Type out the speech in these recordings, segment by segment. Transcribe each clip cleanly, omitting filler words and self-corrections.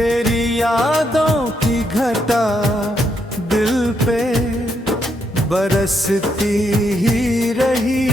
तेरी यादों की घटा दिल पे बरसती ही रही।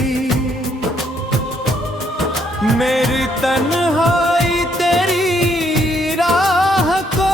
मेरी तन्हाई तेरी राह को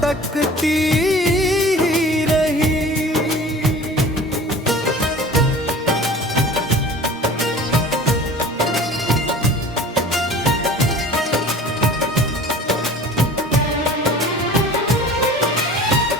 तकती ही रही।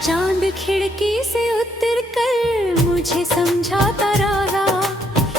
चांद खिड़की से उतर कर मुझे समझाता रहा,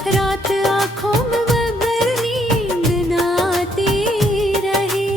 रात आँखों में मगर नींद न आती रही।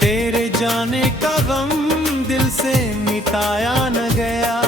तेरे जाने का गम दिल से मिटाया न गया,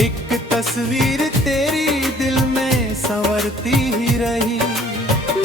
एक तस्वीर तेरी दिल में संवरती ही रही।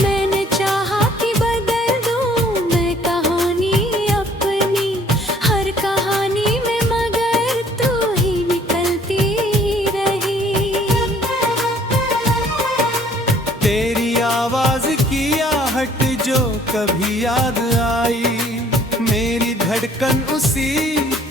मैंने चाहा कि बदल दूं मैं कहानी अपनी, हर कहानी में मगर तू ही निकलती रही। तेरी आवाज की आहट जो कभी याद आई, मेरी धड़कन उसी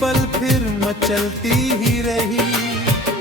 पल फिर मचलती ही रही।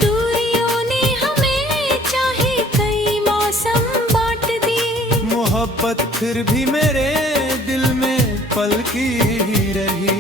दूरियों ने हमें चाहे कई मौसम बांट दी, मोहब्बत फिर भी मेरे दिल में पलकी ही रही।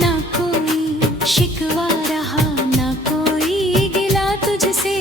ना कोई शिकवा रहा ना कोई गिला तुझसे,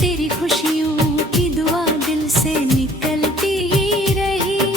तेरी खुशियों की दुआ दिल से निकलती ही रही।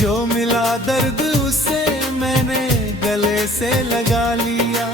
जो मिला दर्द उसे मैंने गले से लगा लिया,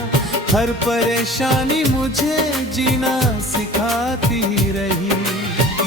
हर परेशानी मुझे जीना सिखाती ही रही।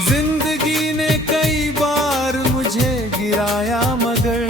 जिंदगी ने कई बार मुझे गिराया मगर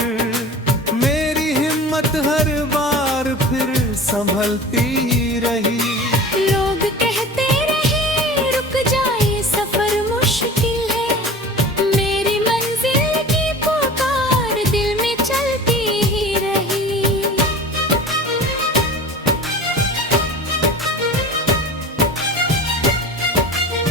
मेरी हिम्मत हर बार फिर संभलती ही रही। लोग कहते रहे रुक जाए सफर मुश्किल है, मेरी मंजिल की पुकार दिल में चलती ही रही।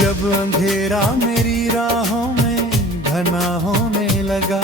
जब अंधेरा मेरी राहों में घना होने लगा,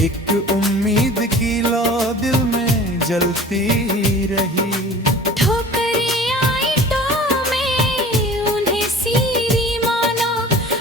एक उम्मीद की लौ दिल में जलती ही रही। ठोकरें आई तो मैं उन्हें सीरी माना,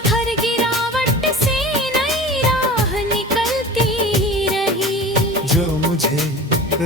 हर गिरावट से नई राह निकलती ही रही। जो मुझे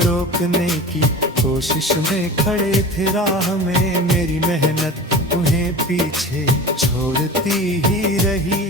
रोकने की कोशिश में खड़े थे राह में, मेरी मेहनत उन्हें पीछे छोड़ती ही रही।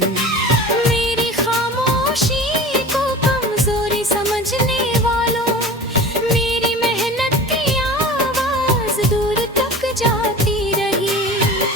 मेरी खामोशी को कमजोरी समझने वालों, मेरी मेहनत की आवाज दूर तक जाती रही।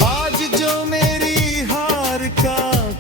आज जो मेरी हार का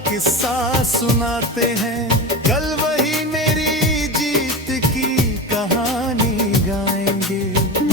किस्सा सुनाते हैं, कल वही मेरी जीत की कहानी गाएंगे।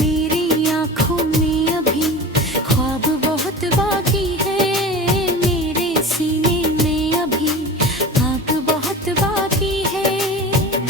मेरी आँखों में अभी ख्वाब बहुत बाकी है, मेरे सीने में अभी आग बहुत बाकी है।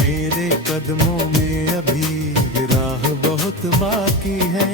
मेरे कदमों में अभी राह बहुत बाकी है।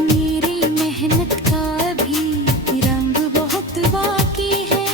मेरी मेहनत का अभी रंग बहुत बाकी है।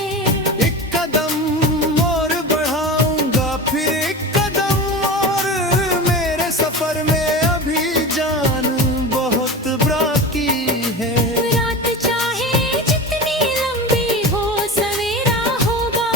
एक कदम और बढ़ाऊंगा फिर एक कदम और, मेरे सफर में अभी जान बहुत बाकी है। रात चाहे जितनी लंबी हो सवेरा होगा,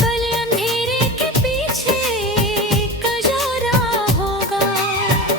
कल अंधेरे के पीछे कजारा होगा।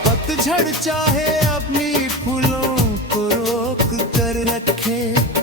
पतझड़ चाहे अपनी फूलों को रोक कर रखे,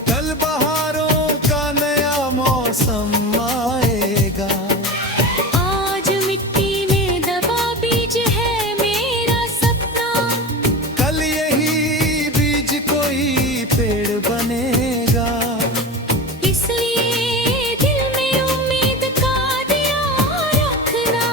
कल बहारों का नया मौसम आएगा। आज मिट्टी में दबा बीज है मेरा सपना, कल यही बीज कोई पेड़ बनेगा। इसलिए दिल में उम्मीद का दिया रखना,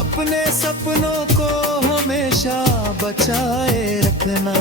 अपने सपनों को हमेशा बचाए रखना।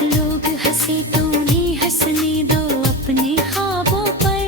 लोग हंसे तो उन्हें हंसने दो अपने ख्वाबों पर,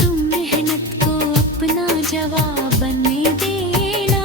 तुम मेहनत को अपना जवाब बनने देना।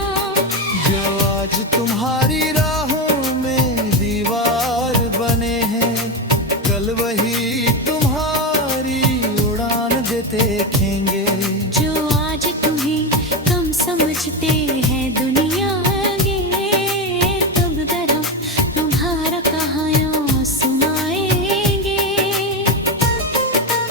जो आज तुम्हारी राहों में दीवार बने हैं,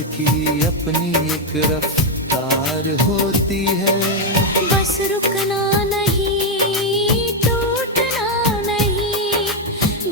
सफर की अपनी एक रफ्तार होती है। बस रुकना नहीं, टूटना नहीं,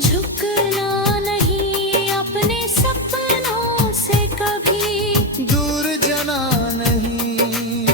झुकना नहीं, अपने सपनों से कभी दूर जाना नहीं।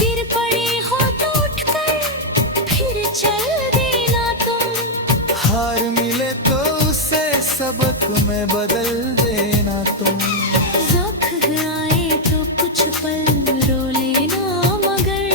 गिर पड़े हो तो उठकर फिर चल देना तुम। हार मिले तो उसे सबक में बदल देना तुम। ज़ख्म आए तो कुछ पल रो लेना, मगर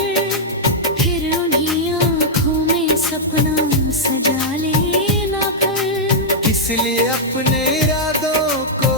फिर उन्हीं आँखों में सपना सजा लेना फिर। इसलिए अपने इरादों को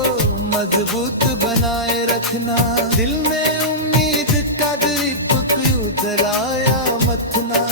मजबूत बनाए रखना। दिल में उम्मीद का दीपक यूं जलाया मत ना।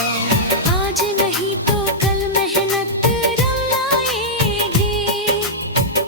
आज नहीं तो कल मेहनत रंग लाएगी,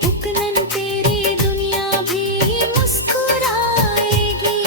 बुकनन तेरी दुनिया भी मुस्कुराएगी।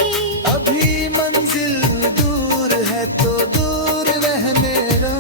अभी मंजिल दूर है तो दूर रहने दो।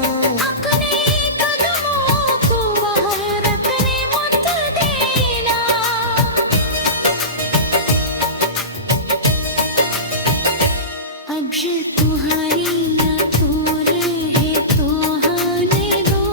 अपने कदमों को वहाँ रखने मत देना। अब ये तुम्हारी ना तो रहे तो आने दो।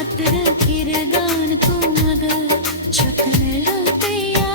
अतर किरदान को मगर छकने लगया।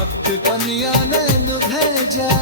अब तो पनिया नैन भेजा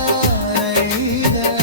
रही है।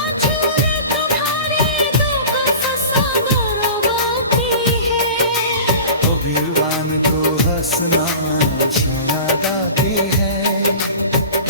आजूरे तुम्हारे दो को फसाना बाकी है। अभिमान को हंसना शायद आती है।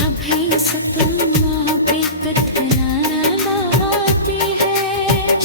अभी सपनों पे कतराना बाकी है।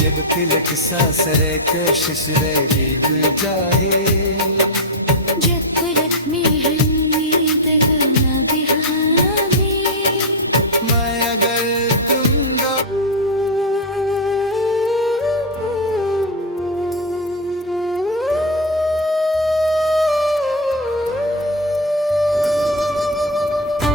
जब तिलक सा सरे कशिश रे भीग जाए। जब पलक में उम्मीद करना दिहाने। मैं अगर दूंगा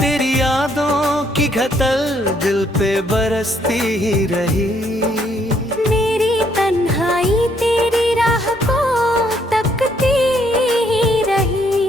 तेरी यादों की घटल दिल पे बरसती ही रही। मेरी तन्हाई तेरी राह को तकती ही रही।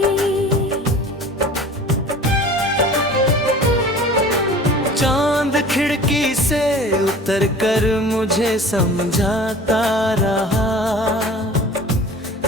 चांद खिड़की से उतर कर मुझे समझाता रहा।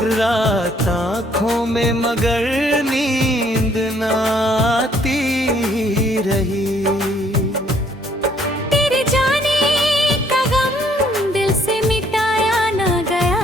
रात आँखों में मगर नींद न आती रही। तेरे जाने का गम दिल से मिटाया न गया।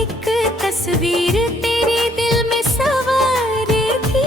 एक तस्वीर तेरे दिल में संवारती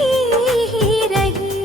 ही रही।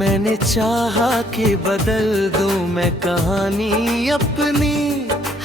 मैंने चाहा कि बदल दूं मैं कहानी अपनी।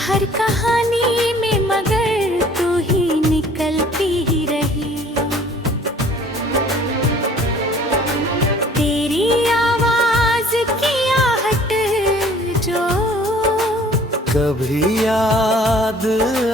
हर कहानी में मगर तू ही निकलती ही रही। तेरी आवाज की आहट जो कभी याद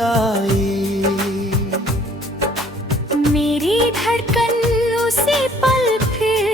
आई। मेरी धड़कन उसी पल फिर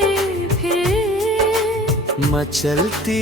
मचलती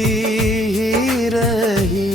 ही रही।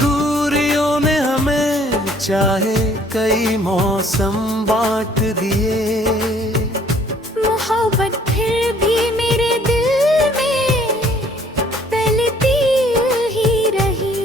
दूरियों ने हमें चाहे कई मौसम बांट दिए। मोहब्बत फिर भी मेरे दिल में फैलती ही रही।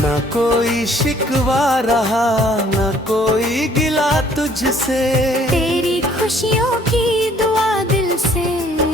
न कोई शिकवा रहा न कोई गिला तुझसे। तेरी खुशियों की दुआ दिल से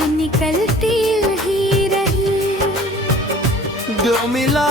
निकलती ही रही। जो मिला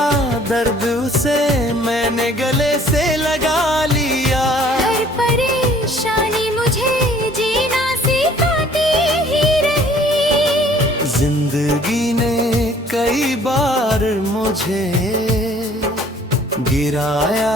दर्द उसे मैंने गले से लगा लिया। हर परेशानी मुझे जीना सिखाती ही रही। जिंदगी ने कई बार मुझे गिराया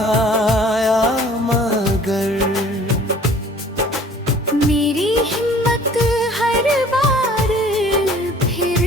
मगर मेरी हिम्मत हर बार फिर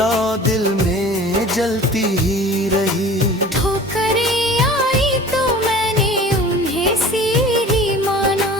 लौ दिल में जलती ही रही। ठोकरें आई तो मैंने उन्हें सीढ़ी माना,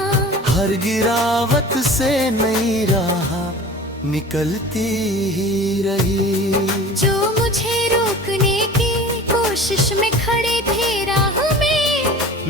हर गिरावट से नई राह निकलती ही रही। जो मुझे रोकने की कोशिश में खड़े थे राह में,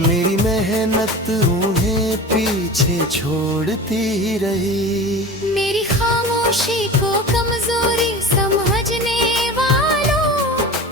मेरी मेहनत उन्हें पीछे छोड़ती ही रही। मेरी खामोशी को कमजोरी समझने वालों,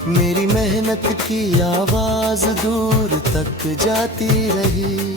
मेरी मेहनत की आवाज दूर तक जाती रही।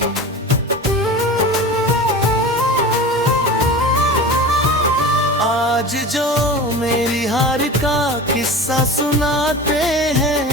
आज जो मेरी हार का किस्सा सुनाते हैं,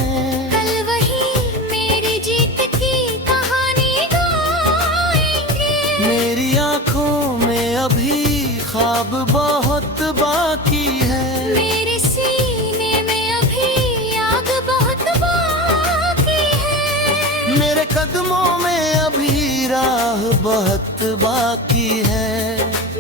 कल वही मेरी जीत की कहानी गाएंगे। मेरी आंखों में अभी ख्वाब बहुत बाकी है, मेरे सीने में अभी आग बहुत बाकी है। मेरे कदमों में अभी राह बहुत बाकी है।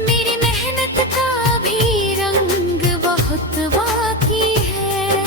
मेरी मेहनत का भी रंग बहुत बाकी है।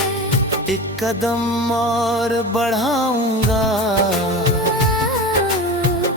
एक कदम और बढ़ाऊंगा,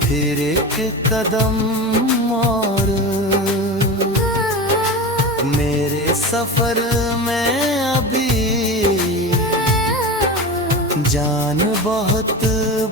फिर एक कदम और। मेरे सफर में अभी जान बहुत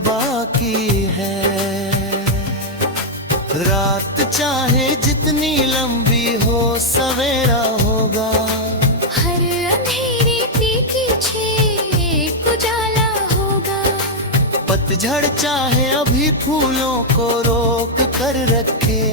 बाकी है। रात चाहे जितनी लंबी हो सवेरा होगा, हर अंधेरे के पीछे एक उजाला होगा। पतझड़ चाहे अभी फूलों को रोक कर रखे,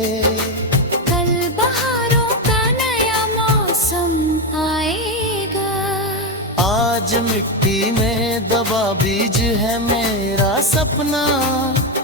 कल बहारों का नया मौसम आएगा। आज मिट्टी में दबा बीज है मेरा सपना,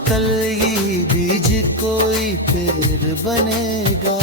कल ये बीज कोई पेड़ बनेगा।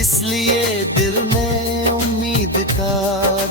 इसलिए दिल में उम्मीद का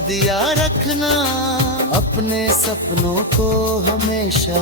दिया रखना, अपने सपनों को हमेशा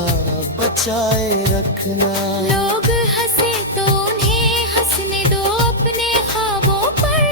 बचाए रखना। लोग हंसे तो उन्हें हंसने दो अपने ख्वाबों पर,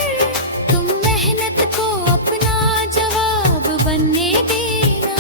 तुम मेहनत को अपना जवाब बनने देना।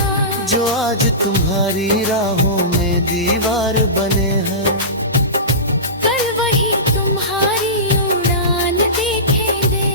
जो आज तुम्हारी राहों में दीवार बने हैं, कल वही तुम्हारी उड़ान देखेंगे।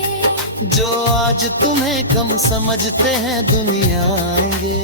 जो आज तुम्हें कम समझते हैं दुनिया आएंगे,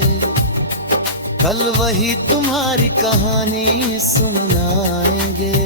कल वही तुम्हारी कहानी सुनाएंगे।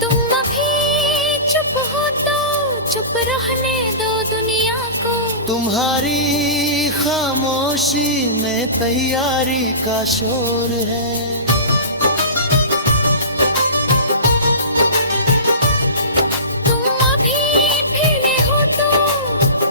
तुम अभी चुप हो तो चुप रहने दो दुनिया को, तुम्हारी खामोशी में तैयारी का शोर है। तुम अभी भीगे हो तो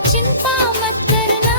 चिंता मत करना,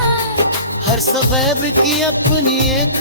हर सबब की अपनी एक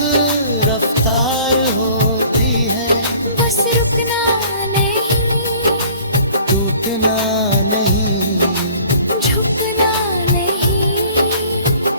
रफ्तार होती है। बस रुकना नहीं, टूटना नहीं, झुकना नहीं।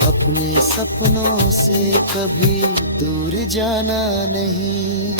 अपने सपनों से कभी दूर जाना नहीं।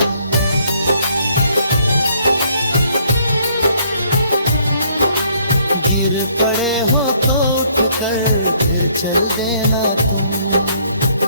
गिर पड़े हो तो उठ कर फिर चल देना तुम,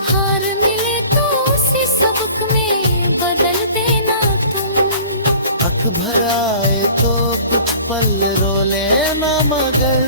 हार मिले तो उसे सबक में बदल देना तुम। अख भराए तो कुछ पल रो लेना, मगर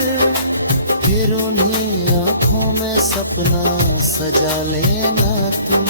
फिर उन्हीं आँखों में सपना सजा लेना तुम।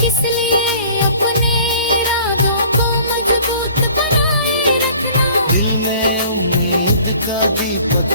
किस लिए अपने इरादों को मजबूत बनाए रखना, दिल में उम्मीद का दीपक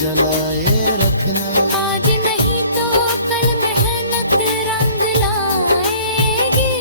जलाए रखना। आज नहीं तो कल मेहनत रंग लाएगी।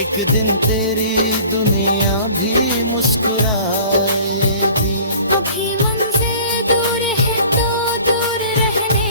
एक दिन तेरी दुनिया भी मुस्कुराएगी। अभी मंजिल दूर है तो दूर रहने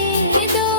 दो।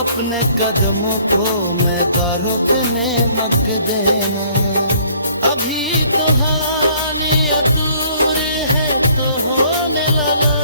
अपने कदमों को मैं रोकने मत देना। अभी तो हानि दूर है तो होने लगा।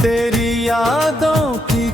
तेरी यादों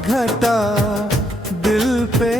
घटा दिल पे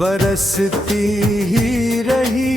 बरसती ही रही।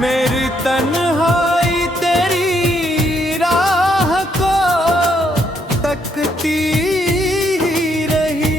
मेरी तन्हाई तेरी राह को तकती ही रही।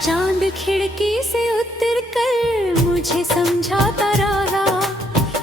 चांद खिड़की से उतर कर मुझे समझाता रहा,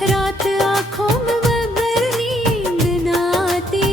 रात आंखों में मगर नींद न आती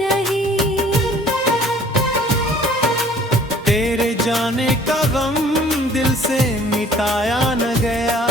रही। तेरे जाने का गम दिल से मिटाया न गया,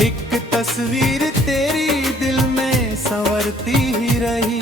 एक तस्वीर तेरी दिल में संवरती ही रही।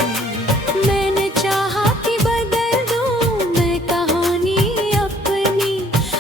मैंने चाहा कि बदल दूं मैं कहानी अपनी,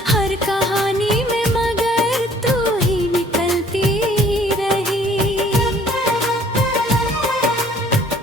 हर कहानी में मगर तू ही निकलती रही।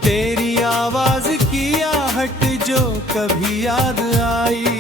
तेरी आवाज की आहट जो कभी याद आई,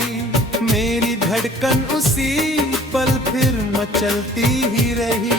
मेरी धड़कन उसी पल फिर मचलती ही रही।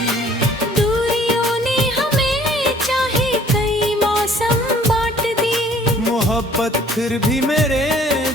दूरियों ने हमें चाहे कई मौसम बांट दी, मोहब्बत फिर भी मेरे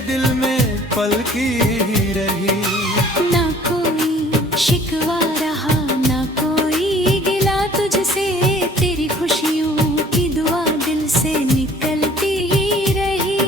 दिल में पलकी ही रही। ना कोई शिकवा रहा ना कोई गिला तुझसे, तेरी खुशियों की दुआ दिल से निकलती ही रही।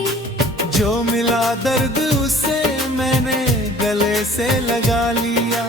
जो मिला दर्द उसे मैंने गले से लगा लिया,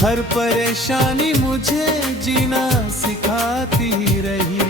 हर परेशानी मुझे जीना सिखाती ही रही।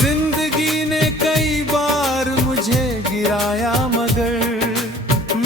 जिंदगी ने कई बार मुझे गिराया मगर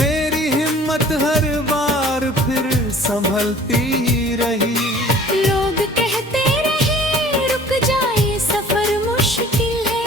मेरी हिम्मत हर बार फिर संभलती ही रही। लोग कहते रहे रुक जाए सफर मुश्किल है,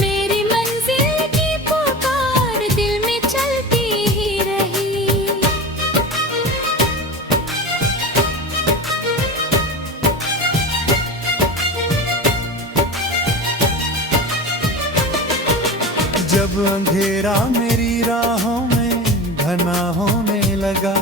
मेरी मंजिल की पुकार दिल में चलती ही रही। जब अंधेरा मेरी राहों में घना होने लगा,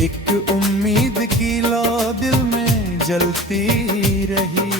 एक उम्मीद की लौ दिल में जलती ही रही।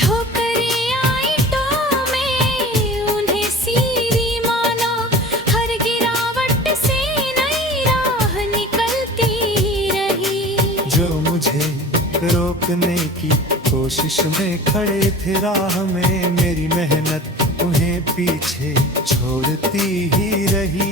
ठोकरें आई तो मैं उन्हें सीरी माना, हर गिरावट से नई राह निकलती ही रही। जो मुझे रोकने की कोशिश में खड़े थे राह में, मेरी मेहनत उन्हें पीछे छोड़ती ही रही।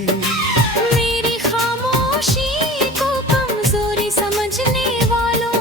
मेरी खामोशी को कमजोरी समझने वालों,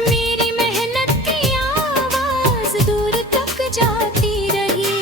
मेरी मेहनत की आवाज दूर तक जाती रही।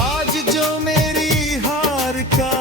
आज जो मेरी हार का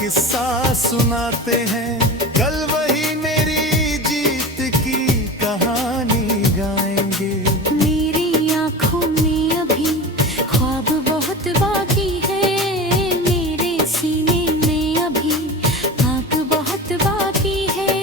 किस्सा सुनाते हैं, कल वही मेरी जीत की कहानी गाएंगे। मेरी आँखों में अभी ख्वाब बहुत बाकी है, मेरे सीने में अभी आग बहुत बाकी है।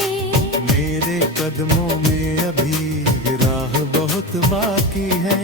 मेरे कदमों में अभी राह बहुत बाकी है।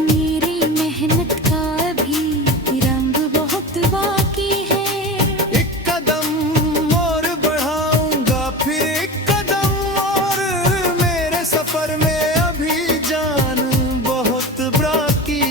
मेरी मेहनत का अभी रंग बहुत बाकी है। एक कदम और बढ़ाऊंगा फिर एक कदम और, मेरे सफर में अभी जान बहुत बाकी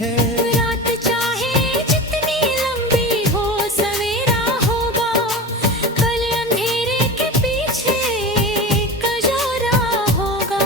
है। रात चाहे जितनी लंबी हो सवेरा होगा, कल अंधेरे के पीछे कजारा होगा।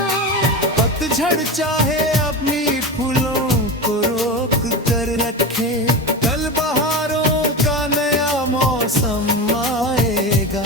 पतझड़ चाहे अपनी फूलों को रोक कर रखे, कल बहारों का नया मौसम आएगा।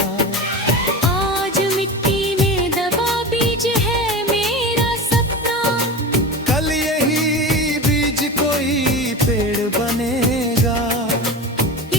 आज मिट्टी में दबा बीज है मेरा सपना, कल यही बीज कोई पेड़ बनेगा।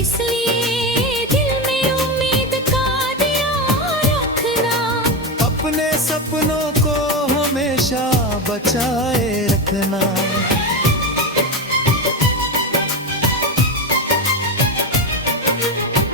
इसलिए दिल में उम्मीद का दिया रखना, अपने सपनों को हमेशा बचाए रखना।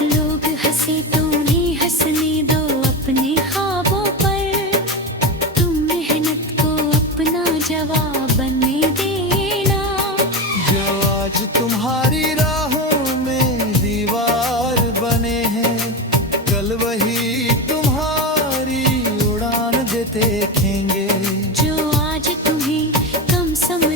लोग हंसे तो उन्हें हंसने दो अपने ख्वाबों पर, तुम मेहनत को अपना जवाब बनने देना। जो आज तुम्हारी राहों में दीवार बने हैं, कल वही तुम्हारे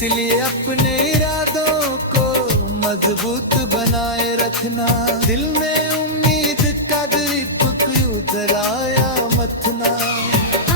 इसलिए अपने इरादों को मजबूत बनाए रखना, दिल में उम्मीद का दीपक जलाया मतना।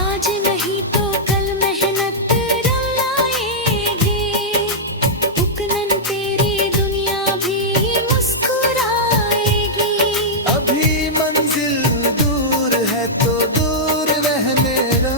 आज नहीं तो कल मेहनत रंग लाएगी, बुकनन तेरी दुनिया भी मुस्कुराएगी। अभी मंजिल दूर है तो दूर रहने दो,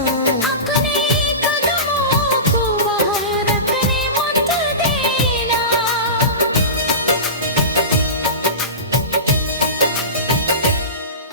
अपने कदमों को वहाँ रखने मत देना।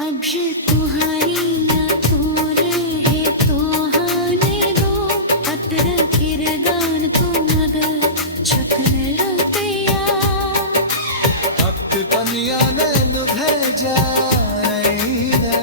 अब ये तुम्हारी आँखों रहे तो आने दो, अतर किरदान को मगर झुकने लगिया। अब पनिया नैन भेजा रही है,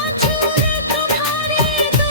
आँचूरे तुम्हारे दो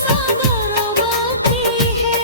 सागर बाकी है।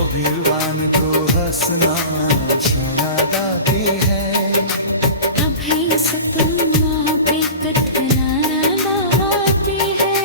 अभिमान को हंसना शायद आती है। अभी सपना पे कठिनाइयाँ आती है।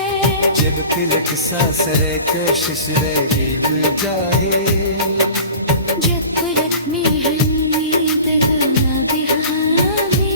जब तिलक सा सरे कशिश रहेगी जाए, जब पलक में उम्मीद ना दिहाने।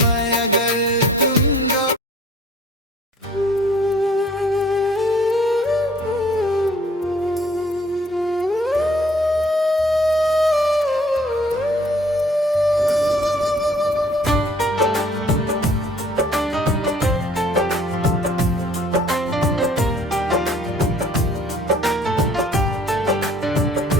मैं अगर तुम दो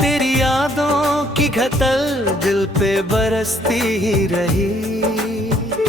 तेरी यादों की घटल दिल पे बरसती ही रही।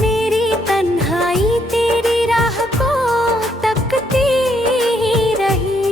मेरी तन्हाई तेरी राह को तकती ही रही।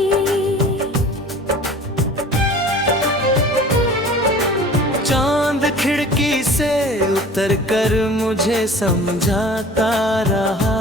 चांद खिड़की से उतर कर मुझे समझाता रहा,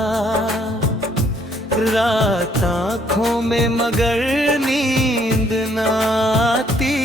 रात आँखों में मगर नींद न आती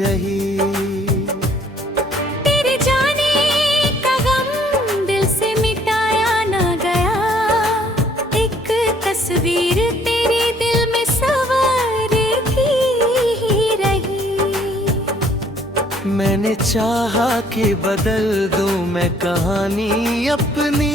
रही। तेरे जाने का गम दिल से मिटाया ना गया, एक तस्वीर तेरे दिल में संवारती ही रही। मैंने चाहा कि बदल दूं मैं कहानी अपनी,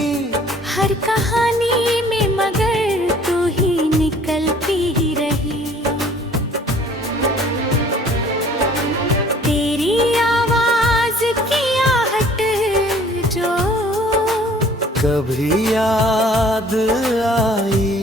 हर कहानी में मगर तू ही निकलती ही रही। तेरी आवाज की आहट जो कभी याद आई,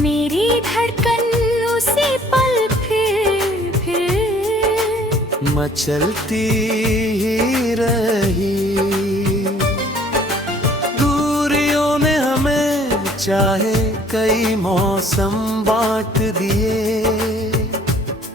मेरी धड़कन उसी पल फिर मचलती ही रही। दूरियों ने हमें चाहे कई मौसम बांट दिए,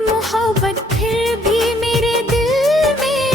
मोहब्बत फिर भी मेरे दिल में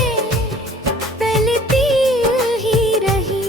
फैलती ही रही।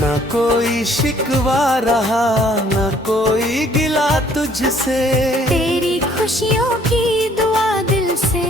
ना कोई शिकवा रहा ना कोई गिला तुझसे, तेरी खुशियों की दुआ दिल से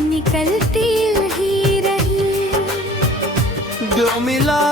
निकलती ही रही। जो मिला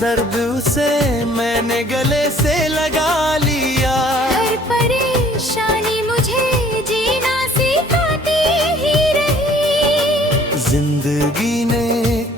दर्द उसे मैंने गले से लगा लिया, हर परेशानी मुझे जीना सिखाती ही रही। जिंदगी ने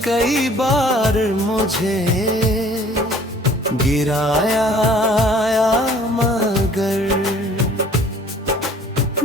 कई बार मुझे गिराया मगर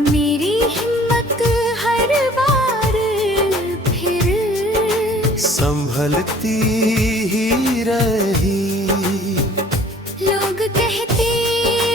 मेरी हिम्मत हर बार फिर संभलती ही रही। लोग कहते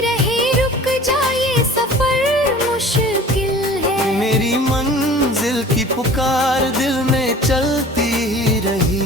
रहे रुक जाए सफर मुश्किल है, मेरी मंजिल की पुकार दिल में चलती ही रही।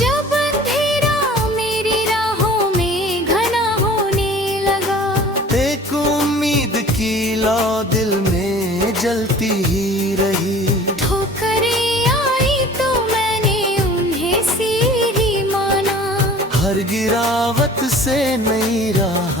जब अंधेरा मेरी राहों में घना होने लगा, एक उम्मीद की लौ दिल में जलती ही रही। ठोकरें आई तो मैंने उन्हें सीढ़ी माना, हर गिरावट से नई राह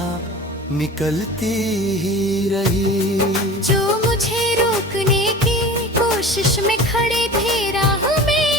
निकलती ही रही। जो मुझे रोकने में खड़े थे राह में,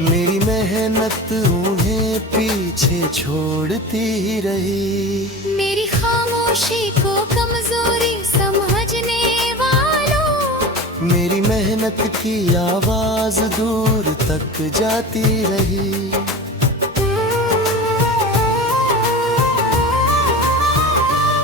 मेरी मेहनत उन्हें पीछे छोड़ती रही। मेरी खामोशी को कमजोरी समझने वालों, मेरी मेहनत की आवाज दूर तक जाती रही।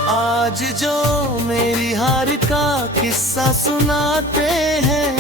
आज जो मेरी हार का किस्सा सुनाते हैं,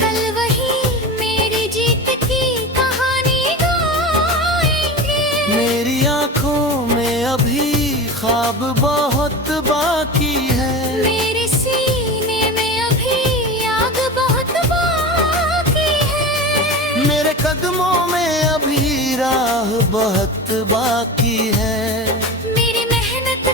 कल वही मेरी जीत की कहानी गाएंगे। मेरी आंखों में अभी ख्वाब बहुत बाकी है, मेरे सीने में अभी आग बहुत बाकी है। मेरे कदमों में अभी राह बहुत बाकी है। मेरी मेहनत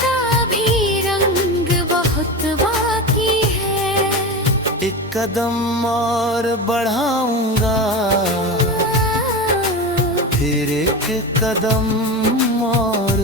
का भी रंग बहुत बाकी है। एक कदम और बढ़ाऊंगा, फिर एक कदम और।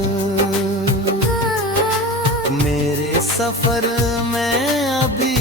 मेरे सफर में अभी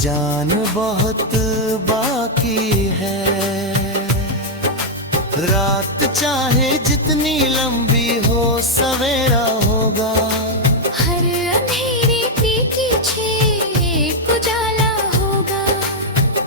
जान बहुत बाकी है। रात चाहे जितनी लंबी हो, सवेरा होगा। हर अंधेरे के पीछे एक उजाला होगा।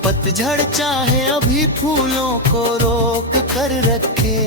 पतझड़ चाहे अभी फूलों को रोक कर रखे,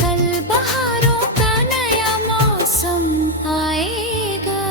कल बहारों का नया मौसम आएगा।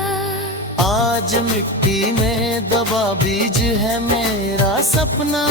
आज मिट्टी में दबा बीज है मेरा सपना,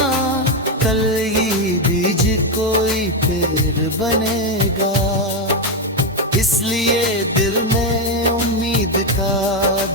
कल ये बीज कोई पेड़ बनेगा। इसलिए दिल में उम्मीद का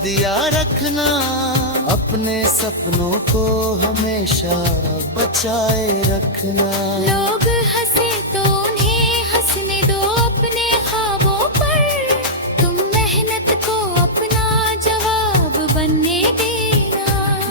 दिया रखना, अपने सपनों को हमेशा बचाए रखना। लोग हंसे तो उन्हें हंसने दो अपने ख्वाबों पर, तुम मेहनत को अपना जवाब बनने देना।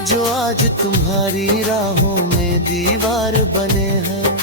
जो आज तुम्हारी राहों में दीवार बने हैं,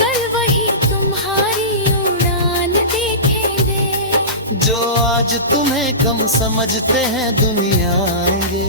कल वही तुम्हारी उड़ान देखेंगे। जो आज तुम्हें कम समझते हैं दुनिया आएंगे,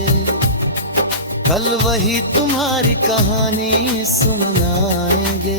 कल वही तुम्हारी कहानी सुनाएंगे।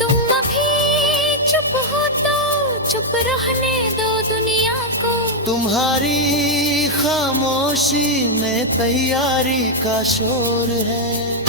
तुम अभी चुप हो तो चुप रहने दो दुनिया को। तुम्हारी खामोशी में तैयारी का शोर है।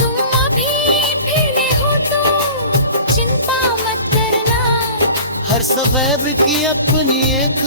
तुम अभी भीगे हो तो चिंता मत करना। हर सबब की अपनी एक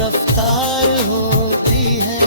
रफ्तार होती है।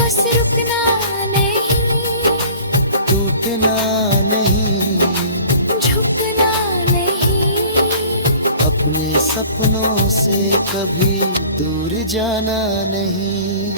बस रुकना नहीं, टूटना नहीं, झुकना नहीं। अपने सपनों से कभी दूर जाना नहीं।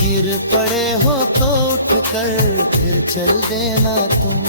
गिर पड़े हो तो उठ कर फिर चल देना तुम।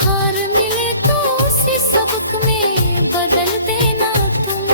हार मिले तो उसे सबक में बदल देना तुम।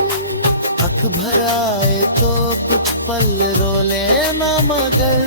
अख भराए तो कुछ पल रो लेना, मगर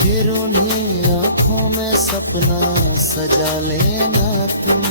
फिर उन्हीं आँखों में सपना सजा लेना तुम।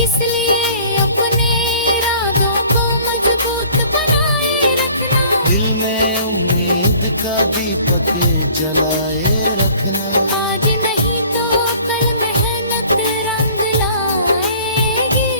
इसलिए अपने इरादों को मजबूत बनाए रखना। दिल में उम्मीद का दीपक जलाए रखना। आज नहीं तो कल मेहनत रंग लाएगी।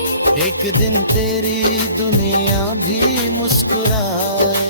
एक दिन तेरी दुनिया भी मुस्कुराएगी।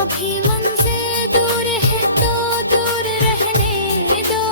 अभी मंजिल दूर है तो दूर रहने दो।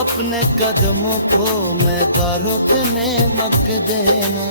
अपने कदमों को मैं रोकने मत देना।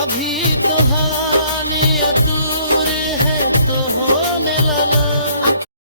अभी तो हाँ